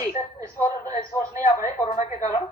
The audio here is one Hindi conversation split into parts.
इस वर्ष नहीं आ पाए कोरोना के कारण,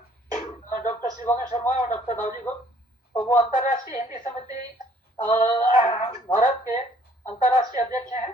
डॉक्टर शिवांगन शर्मा और डॉक्टर दाऊजी को। तो वो अंतर्राष्ट्रीय हिंदी समिति भारत के अंतर्राष्ट्रीय अध्यक्ष हैं।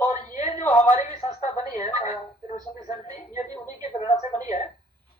और ये जो हमारी भी संस्था बनी है अखिल विश्व हिंदी समिति, ये भी उन्हीं की प्रेरणा से बनी है।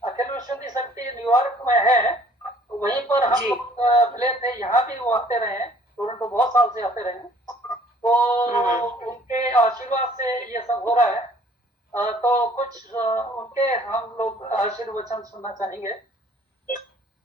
अखिल विश्व हिंदी समिति न्यूयॉर्क में है, तो वहीं पर हम लोग मिले थे। यहाँ भी वो आते रहे हैं, टोरंटो बहुत साल से आते रहे हैं। तो उनके आशीर्वाद से ये सब हो रहा है। तो कुछ उनके हम लोग आशीर्वचन सुनना चाहेंगे।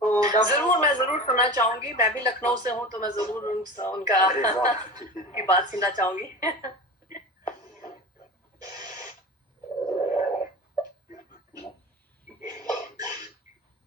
तो जरूर, मैं जरूर सुनना चाहूंगी। मैं भी लखनऊ से हूँ, तो मैं जरूर उनका की बात सुनना चाहूंगी।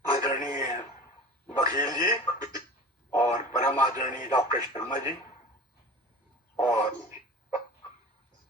आदरणीय बघेल जी और परम आदरणीय डॉक्टर शर्मा जी और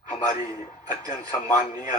हमारी अत्यंत सम्माननीय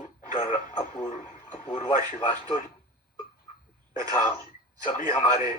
डॉक्टर अपूर्वा श्रीवास्तव जी तथा सभी हमारे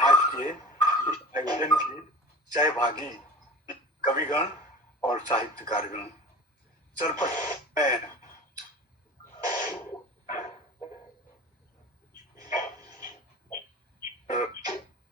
आज के आयोजन के सहभागी कविगण और साहित्यकारगण, सर्वप्रथम मैं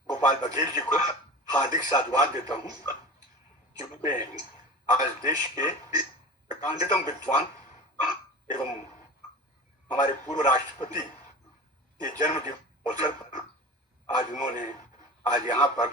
गोपाल बघेल जी को हार्दिक साधुवाद देता हूँ, क्योंकि आज देश के प्रकांडितम विद्वान एवं हमारे पूर्व राष्ट्रपति के जन्म दिवस अवसर पर आज उन्होंने यहाँ पर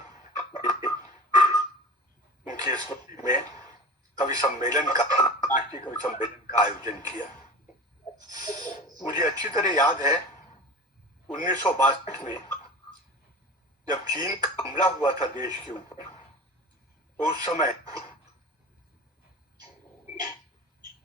उनकी स्मृति में कवि सम्मेलन का, राष्ट्रीय कवि सम्मेलन का आयोजन किया। मुझे अच्छी तरह याद है 1962 में जब चीन का हमला हुआ था देश के ऊपर, तो उस समय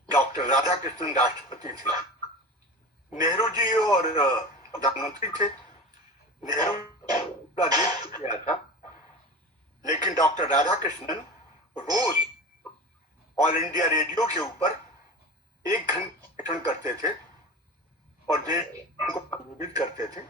डॉक्टर राधाकृष्णन राष्ट्रपति थे, नेहरू जी और प्रधानमंत्री थे। नेहरू का देश किया था, लेकिन डॉक्टर राधाकृष्णन रोज ऑल इंडिया रेडियो के ऊपर 1 घंटे भाषण करते थे और देश को संबोधित करते थे।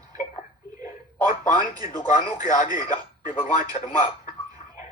और पान की दुकानों के आगे, भगवान शर्मा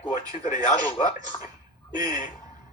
को अच्छी तरह याद होगा कि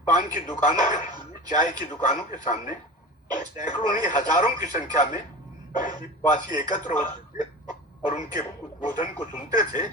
पान की दुकानों के सामने, चाय की दुकानों के सामने सैकड़ों नहीं हजारों की संख्या में वासी एकत्र होते थे और उनके उद्बोधन को सुनते थे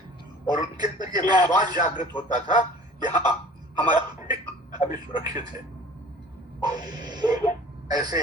और उनके अंदर ये विश्वास जागृत होता था कि हाँ, हमारा देश अभी सुरक्षित है। ऐसे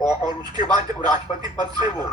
और उसके बाद जब राष्ट्रपति पद से वो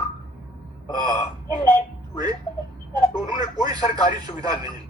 हुए तो उन्होंने कोई सरकारी सुविधा नहीं ली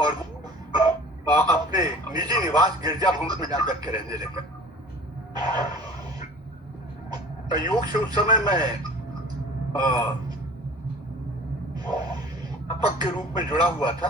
और अपने निजी निवास गिरजा भवन में जाकर के रहने लगे। संयोग से उस समय मैं अध्यापक के रूप में जुड़ा हुआ था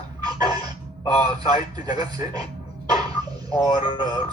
साहित्य जगत से, और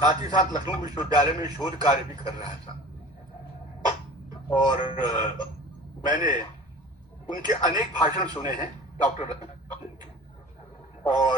साथ ही साथ लखनऊ विश्वविद्यालय में शोध कार्य भी कर रहा था। और मैंने उनके अनेक भाषण सुने हैं डॉक्टर, और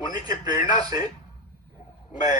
उन्हीं की प्रेरणा से मैं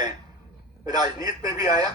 राजनीति में भी आया,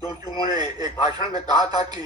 क्योंकि उन्होंने एक भाषण में कहा था कि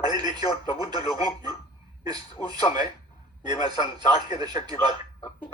पढ़े लिखे और प्रबुद्ध लोगों की उस समय, ये मैं सन 60 के दशक की बात करता हूं,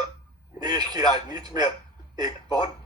देश की राजनीति में एक बहुत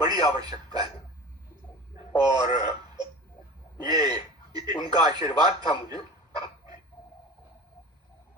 बड़ी आवश्यकता है। और ये उनका आशीर्वाद था मुझे,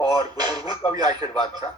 और बुजुर्गों का भी आशीर्वाद था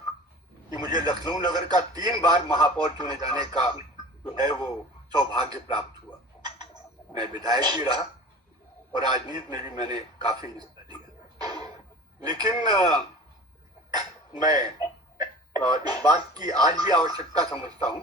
कि मुझे लखनऊ नगर का 3 बार महापौर चुने जाने का जो है वो सौभाग्य प्राप्त हुआ। मैं विधायक भी रहा और राजनीति में भी मैंने काफी हिस्सा लिया। लेकिन मैं इस बात की आज भी आवश्यकता समझता हूँ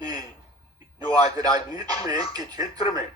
कि जो आज राजनीति में के क्षेत्र में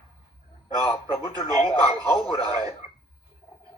प्रबुद्ध लोगों का अभाव हो रहा है,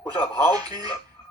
उस अभाव की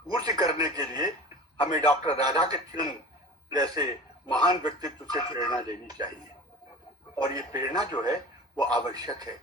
पूर्ति करने के लिए हमें डॉक्टर राधाकृष्णन जैसे महान व्यक्तित्व से प्रेरणा लेनी चाहिए, और ये प्रेरणा जो है वो आवश्यक है।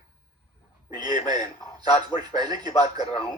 ये मैं 60 वर्ष पहले की बात कर रहा हूँ।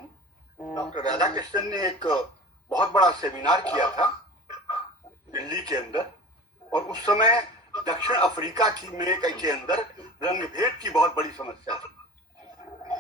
डॉक्टर राधाकृष्णन ने एक बहुत बड़ा सेमिनार किया था दिल्ली के अंदर, और उस समय दक्षिण अफ्रीका के अंदर रंगभेद की बहुत बड़ी समस्या थी।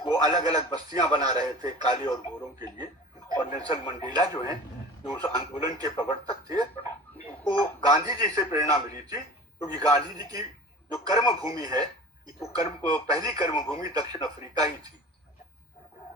वो अलग अलग बस्तियां बना रहे थे काले और गोरों के लिए, और नेल्सन मंडेला जो हैं, जो उस आंदोलन के प्रवर्तक थे, उनको गांधी जी से प्रेरणा मिली थी, क्योंकि गांधी जी की जो कर्म भूमि है वो पहली कर्मभूमि दक्षिण अफ्रीका ही थी।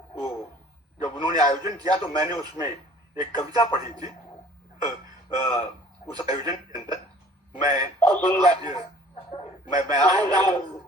तो जब उन्होंने आयोजन किया तो मैंने उसमें एक कविता पढ़ी थी। उस आयोजन के अंदर मैं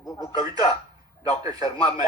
वो कविता डॉक्टर शर्मा मैं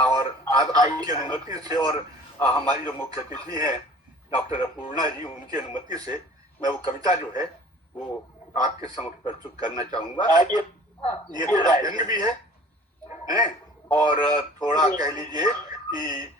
और आपकी अनुमति से और हमारी जो मुख्य अतिथि हैं डॉक्टर अपूर्णा जी, उनकी अनुमति से मैं वो कविता जो है वो आपके समक्ष प्रस्तुत करना चाहूंगा। ये थोड़ा व्यंग भी है और थोड़ा कह लीजिए कि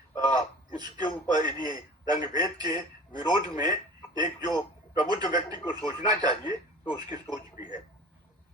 इसके ऊपर ये रंग भेद के विरोध में एक जो प्रबुद्ध व्यक्ति को सोचना चाहिए तो उसकी सोच भी है।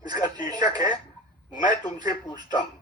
इसका शीर्षक है मैं तुमसे पूछता हूँ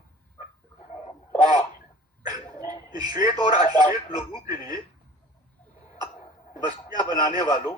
कि श्वेत और अश्वेत लोगों के लिए बस्तियां बनाने वालों,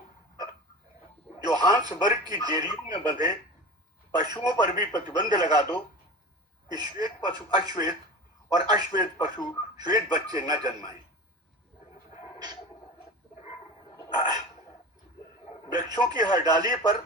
जोहान्सबर्ग की डेयरियों में बंधे पशुओं पर भी प्रतिबंध लगा दो कि श्वेत पशु अश्वेत और अश्वेत पशु श्वेत बच्चे न जन्माएं। वृक्षों की हर डाली पर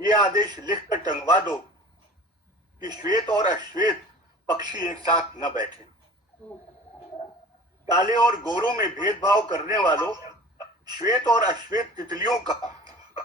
यह आदेश लिखकर टंगवा दो कि श्वेत और अश्वेत पक्षी एक साथ न बैठे। काले और गोरों में भेदभाव करने वालों, श्वेत और अश्वेत तितलियों का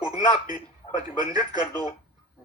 उड़ना भी प्रतिबंधित कर दो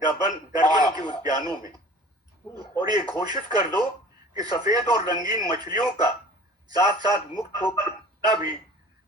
डरबन के उद्यानों में, और ये घोषित कर दो कि सफेद और रंगीन मछलियों का साथ साथ मुक्त होकर उड़ना भी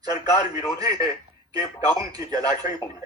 सरकार विरोधी है केप टाउन की जलाशयों में।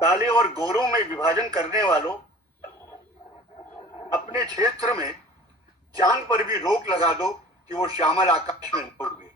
काले और गोरों में विभाजन करने वालों, अपने क्षेत्र में चांद पर भी रोक लगा दो कि वो श्यामल आकाश में न उड़े।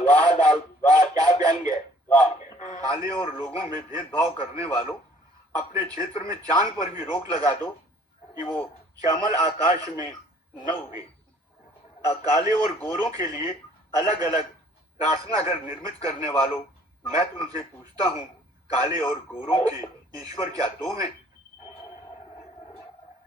वाह क्या व्यंग है। काले और लोगों में भेदभाव करने वालों, अपने क्षेत्र में चांद पर भी रोक लगा दो कि वो श्यामल आकाश में न उगे। काले और गोरों के लिए अलग अलग प्रार्थना घर निर्मित करने वालों, मैं तुमसे पूछता हूँ काले और गोरों के ईश्वर क्या दो हैं?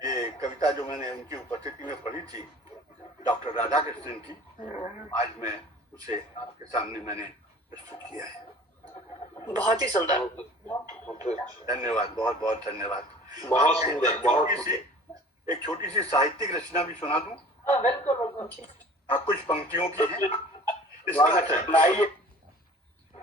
ये कविता जो मैंने उनकी उपस्थिति में पढ़ी थी डॉक्टर राधाकृष्णन की, आज मैं उसे आपके सामने मैंने प्रस्तुत किया है। बहुत ही सुंदर। धन्यवाद, बहुत बहुत धन्यवाद। बहुत सुंदर, बहुत एक छोटी सी साहित्यिक रचना भी सुना दूं? हाँ बिल्कुल बिल्कुल। कुछ पंक्तियों की है।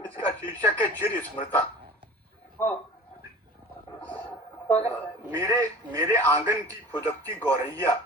इसका शीर्षक है चिर स्मृता। मेरे आंगन की फुदकती गौरैया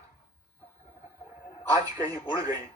आज कहीं उड़ गई।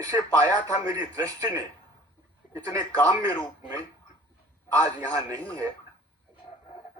इसे पाया था मेरी दृष्टि ने इतने काम्य रूप में, आज यहाँ नहीं है।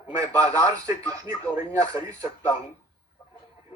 मैं बाजार से कितनी गौरैया खरीद सकता हूँ,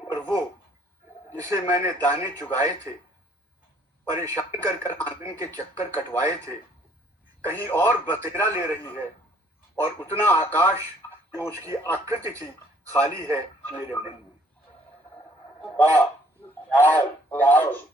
और वो जिसे मैंने दाने चुगाए थे, परेशान कर कर आंगन के चक्कर कटवाए थे, कहीं और बसेरा ले रही है, और उतना आकाश जो उसकी आकृति थी खाली है मेरे मन में।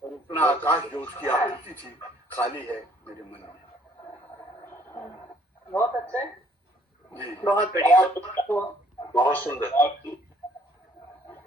उतना आकाश जो उसकी आकृति थी खाली है मेरे मन में। बहुत अच्छे जी, बहुत बढ़िया। बहुत सुंदर।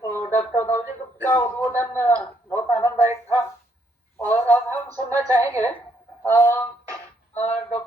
तो डॉक्टर नवजी गुप्त का उद्बोधन बहुत आनंददायक था, और अब हम सुनना चाहेंगे डॉक्टर